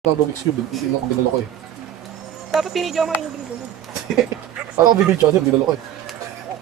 Ang Rubik's Cube, hindi mo ako binalo ko eh. Dapat pinidyo mo yung binidyo mo. Ako bibidyo ako, binalo ko eh.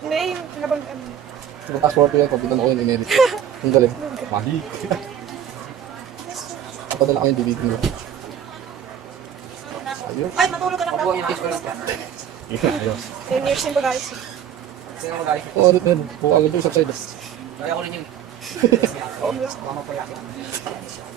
Hindi, yung nabang ano. Yung passport ko yan, pag binalo ko yun, in-edit. Ang galing. Mali. Papadala ko yung DVD mo. Ayun. Ay, matulog ka na Opo, yung ko lang. Ayos. 10 years yung bagay. Sino mo galing? Oo, ulit yun. Buka agad yung isang side. Kaya ko rin yun. Mama po yan.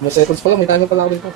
May seconds pa lang, may timer pa lang ako dito.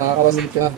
Nakaka-1 minute ka na.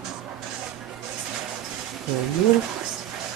Ayun.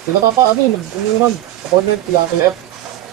Sila papa, ano yun, nag-unuran. Appointment, kailangan ko yung F.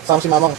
Sama si mamang.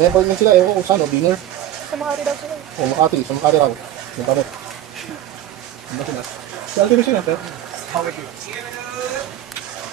May appointment sila, ewan ko kung saan, o dinner. Sa Makati daw sila. O Makati, sa Makati raw. Nagpamit. Ano ba sila? Saan din sila, pero? Howard you.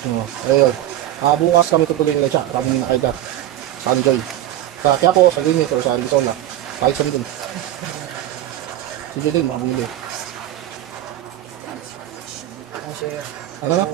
Oo, ayun. Bukas kami tutuloy nila siya. Kami na kayo sa Enjoy. Sa Quiapo, sa Greenwich, or sa Arizona. Kahit sa dun. Sige din, makabili. Ano na?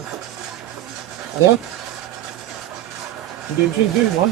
Ano yan? Hindi, mahal.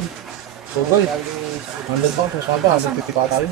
Sobay. 100 ba? Mas maba, 150 pa tayo.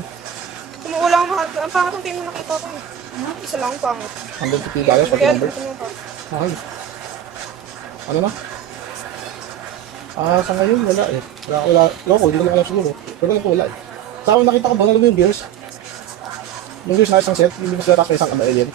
Umuulang mahal. Ang pangat ng team na nakita ko eh. Isa lang ang pangat. 150 tayo, pati Kaya, number. ito yung pangat. Mahal. Ano na? Sa ngayon, wala eh. Wala. Loko, hindi ko lang alam siguro. Pero lang po wala eh. Sa akin nakita ko ba, alam mo yung gears? Yung gears na isang set, hindi mo sila tapos isang alien.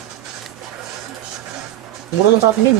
Mura lang sa atin yun.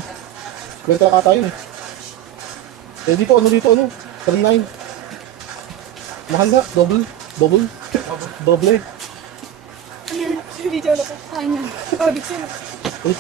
Kwenta ka tayo eh. Eh dito, ano? 39. Mahal na, double. Doble. Video na ko. Kanya. Oh, di sila. Uy.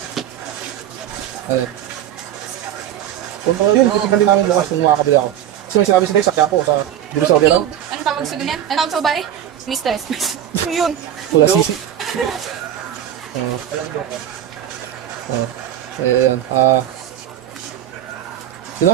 Ayun. Punta ko yun, titigan din namin bukas kung makakabili ako. Kasi may sinabi sila sa Quiapo, sa Divisoria lang. Ano tawag sa ganyan? Ano tawag sa babae? Mistress. So yun. Wala sisi. Ayan. Sila?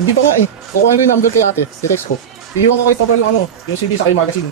Hindi pa nga eh. Kukuha ko yung number kay ate. I-text ko. Iiwan ko kay Papa yung yung CD sa kay magazine.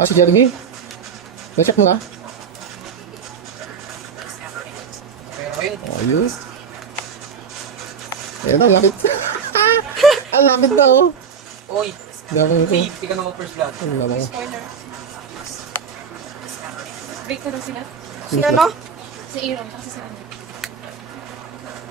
Si Jeremy? Na-check mo na? Pero ayun. Ayos. Ayan na, lapit. Ang lapit na oh. Oy. Dami ko. Hindi ka naman first blood. Ang lamang. Corner. Break na daw sila. Si ano? Si Aaron, kasi si ano.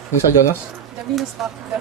Yung sa Jonas? Dami na stop. Daw.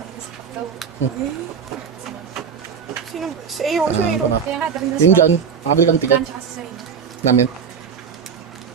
Sino? Si Ayon. Si Ayon. Kaya nga, dami na Yung stop. dyan, makabili kang ticket Dan, tsaka si Sarina. namin.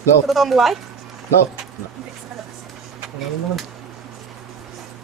Lo, Sa totoong buhay? lo. Break sa labas. Wala na naman.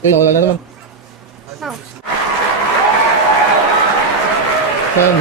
Ayun, wala na naman. No. Saan?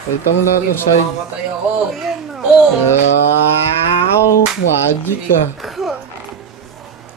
Salita mo lahat ng side. Mamamatay ako. Ayan na. Oh! Wow! Magic ah.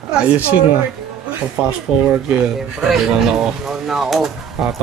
Fast Ayos yun ah. forward. Fast forward yun. Siyempre. Tingnan ako. Nauna ako. Tata.